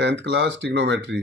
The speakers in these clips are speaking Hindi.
10th class trigonometry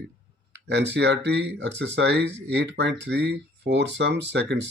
NCERT exercise 8.3 4 sum seconds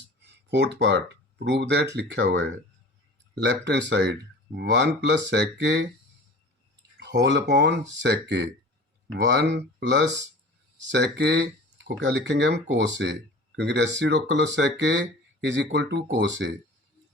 fourth part prove that लिखा हुआ है left hand side 1 plus sec के होल अपॉन sec के 1 प्लस sec के को क्या लिखेंगे हम cos ए, क्योंकि रेसिप्रोकल ऑफ sec के इज इक्वल टू cos ए,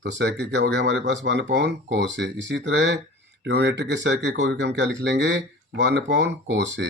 तो sec के क्या हो गया हमारे पास 1 अपॉन cos ए। इसी तरह डिनोमिनेटर के sec के को भी हम क्या लिख लेंगे 1 अपॉन cos ए।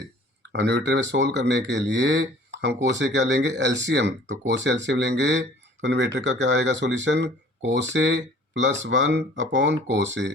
अब न्यूमरेटर में सोल्व करने के लिए हम cos ए क्या लेंगे एलसीएम, तो cos एलसीएम लेंगे तो न्यूमरेटर का क्या आएगा सॉल्यूशन cos ए प्लस 1 अपॉन cos ए।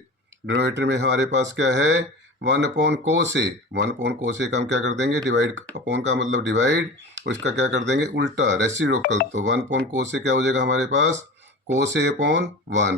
डिनोमिनेटर में हमारे पास क्या है 1 अपॉन cos ए, 1 अपॉन cos ए का हम क्या कर देंगे डिवाइड, अपॉन का मतलब डिवाइड, और इसका क्या कर देंगे उल्टा रेसिप्रोकल, तो 1 अपॉन cos ए क्या हो जाएगा हमारे पास cos ए अपॉन 1,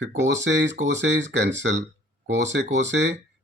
फिर cos A is cancel, cos A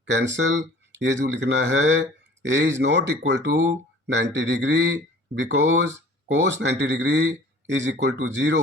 cancel. ये जो लिखना है a is not equal to 90 degree because cos 90 degree is equal to 0,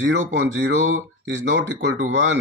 0.0 is not equal to 1,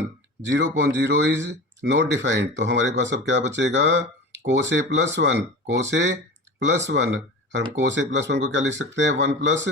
0.0 is not defined। तो हमारे पास अब क्या बचेगा cos a plus 1, cos a plus 1, हम cos a प्लस 1 को क्या लिख सकते हैं 1 प्लस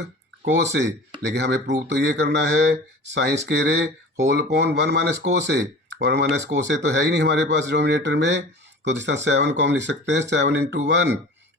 cos a, लेकिन हमें प्रूव तो ये करना है साइंस के रे whole upon 1 minus cos a, और माइनस cos a तो है ही नहीं हमारे पास डिनोमिनेटर में, तो जिस तरह 7 को हम लिख सकते हैं 7 इंटू 1,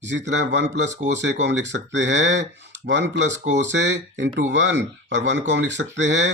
इसी तरह 1 प्लस cos a को हम लिख सकते हैं 1 प्लस cos a इंटू 1, और 1 को हम लिख सकते हैं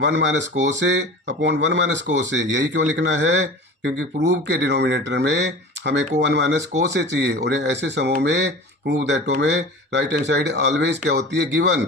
1 minus cos a upon 1 minus cos a। यही क्यों लिखना है क्योंकि प्रूव के डिनोमिनेटर में हमें को 1 माइनस cos a चाहिए, और ऐसे समों में प्रूव दैटों में राइट हैंड साइड ऑलवेज क्या होती है गिवन,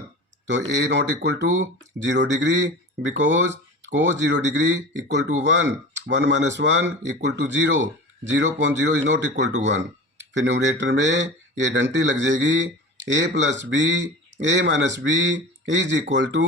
तो a not equal to 0 degree because cos 0 degree equal to 1, 1 minus 1 equal to 0, 0.0 is not equal to 1। फिर न्यूमरेटर में ये डंटी लग जाएगी a plus b a minus b is equal to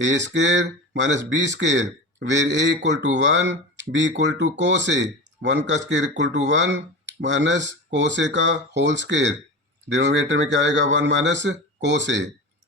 a square minus b square, where a equal to 1 b equal to cos a, 1 का square equal to 1 minus cos a का होल स्केयर। डिनोमिनेटर में क्या आएगा 1 माइनस cos a,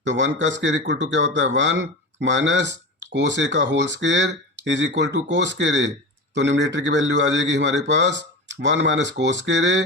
तो 1 का स्केयर इक्वल टू क्या होता है 1 माइनस cos a का whole square is equal to cos square a, तो न्यूमरेटर की वैल्यू आ जाएगी हमारे पास 1 minus cos square a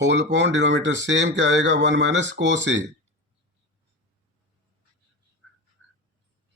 whole upon denominator same क्या आएगा 1 माइनस cos a।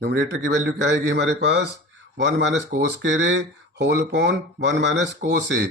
न्यूमरेटर की वैल्यू क्या आएगी हमारे पास 1 minus cos square a whole upon 1 minus cos a,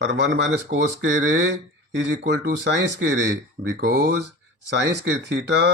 और 1 minus cos square a is equal to sine square a, because sign square theta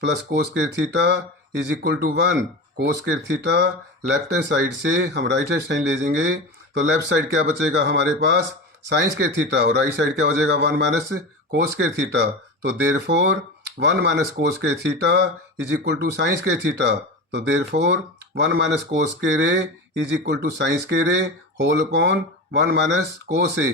plus cos square theta is equal to 1, cos square theta left hand side से हम राइट हैंड साइड ले जाएंगे, तो लेफ्ट साइड क्या बचेगा हमारे पास साइन स्केयर थीटा, और राइट साइड क्या हो जाएगा 1 माइनस cos स्केयर थीटा, तो therefore 1 minus cos square theta is equal to sine square theta, तो therefore 1 minus cos square a is equal to sine square a whole upon 1 minus cos a।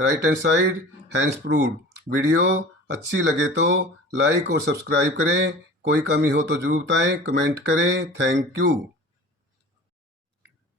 Right hand side hence proved. Video अच्छी लगे तो लाइक और सब्सक्राइब करें, कोई कमी हो तो जरूर बताएं, कमेंट करें। Thank you.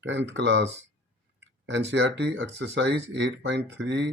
10th class NCERT exercise 8.3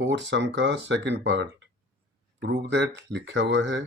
fourth sum का सेकंड पार्ट प्रूव दैट लिखा हुआ है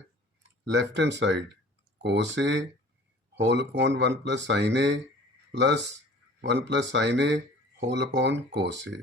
left hand side cos a whole upon 1 plus sine a plus 1 plus sine a whole upon cos a।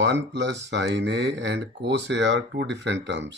1 plus sine a and cos a are two different terms,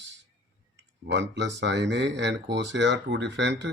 1 plus sine a and cos a are two different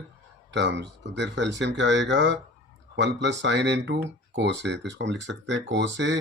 terms, तो देयर एलसीएम क्या आएगा 1 plus sine into cos a, तो इसको हम लिख सकते हैं cos a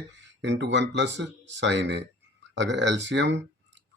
into 1 plus sine a। अगर एलसीएम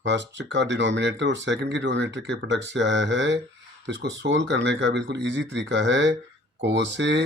फर्स्ट का डिनोमिनेटर और सेकंड की डिनोमिनेटर के प्रोडक्ट से आया है तो इसको सोल्व करने का बिल्कुल इजी तरीका है cos a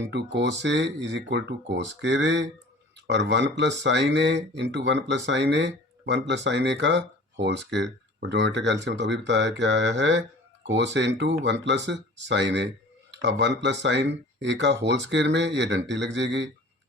into cos a is equal to cos square a, और 1 plus sine a into 1 plus sine a, 1 plus sine a का होल स्केयर, और डिनोमिनेटर का एलसीएम तो अभी बताया क्या आया है cos a into 1 plus sine a। अब 1 प्लस साइन a का होल स्केयर में ये डंटी लग जाएगी,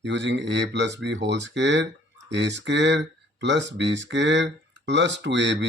using a plus b whole square a square plus b square plus 2ab,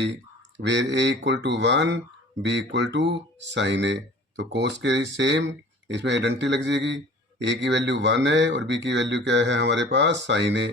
where a equal to 1 b equal to sine a, तो cos स्केयर इज सेम, इसमें ये डंटी लग जाएगी, a की वैल्यू 1 है और b की वैल्यू क्या है हमारे पास साइन a,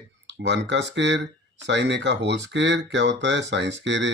1 का स्केयर साइन a का होल स्केयर क्या होता है sine square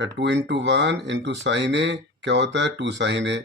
a, 2 into 1 into sine a क्या होता है 2 sine a,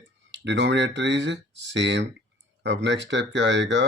denominator is same. अब नेक्स्ट स्टेप क्या आएगा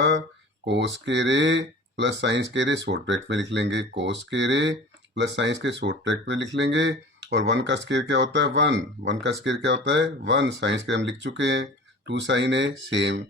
cos square a plus sine square a short bracket में लिख लेंगे, cos square a plus sine square short bracket में लिख लेंगे, और 1 का स्क्वायर क्या होता है 1, 1 का स्क्वायर क्या होता है 1, साइन स्क्वायर हम लिख चुके हैं, 2 sine a same,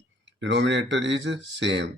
denominator is same.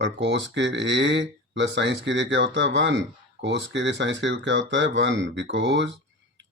और cos square a plus sine square a क्या होता है 1, cos square a sine square क्या होता है 1, because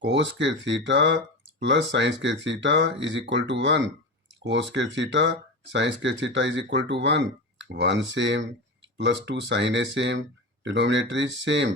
cos square theta plus sine square theta is equal to 1, cos square theta sine square theta is equal to 1, 1 same plus 2 sine a same, denominator is same,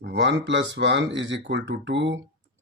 1 plus 1 is equal to 2,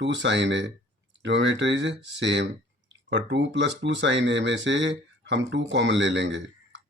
2 sin a, denominator is same. और 2 plus 2 sin a में से हम 2 कॉमन ले लेंगे,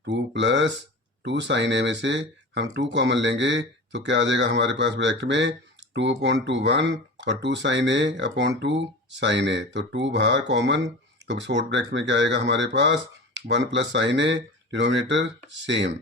2 plus 2 sin a में से हम 2 कॉमन लेंगे तो क्या आ जाएगा हमारे पास ब्रैकेट में 2/2 1 और 2 sin a upon 2 sin a, तो 2 बाहर कॉमन, तो शॉर्ट ब्रैकेट में क्या आएगा हमारे पास 1 plus sin a, denominator same,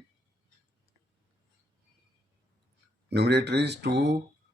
numerator is 2,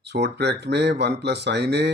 short bracket में 1 प्लस साइन ए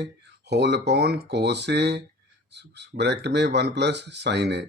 होल अपॉन कोस ए, ब्रैकेट में 1 plus sign A,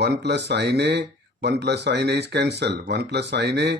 1 plus sign A, 1 plus sign A is cancel, 1 plus sign A,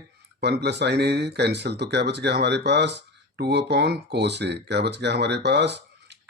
1 plus sign A is cancel, तो क्या बच गया हमारे पास 2 अपॉन कोस ए, क्या बच गया हमारे पास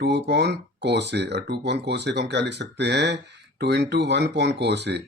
2 अपॉन कोस ए, और 2 अपॉन कोस ए को हम क्या लिख सकते हैं 2 इंटू 1 अपॉन कोस ए,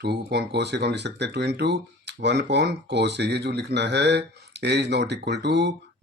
2 अपॉन कोस ए को हम लिख सकते हैं 2 इंटू 1 अपॉन कोस ए, ये जो लिखना है a is not equal to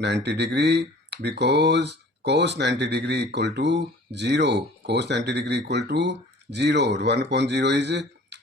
90 degree because cos 90 degree equal to 0, cos 90 degree equal to 0, 1 upon 0 is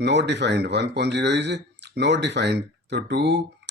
not defined, 1 upon 0 is not defined, तो 2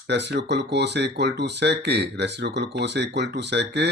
reciprocal cos a equal to sec a, reciprocal cos a equal to sec a,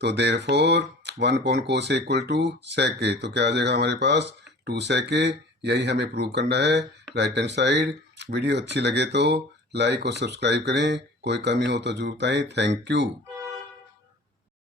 तो therefore 1 upon cos a equal to sec a, तो क्या आ जाएगा हमारे पास 2 sec a, यही हमें प्रूव करना है राइट हैंड साइड। वीडियो अच्छी लगे तो लाइक और सब्सक्राइब करें, कोई कमी हो तो जरूर बताएं। Thank you.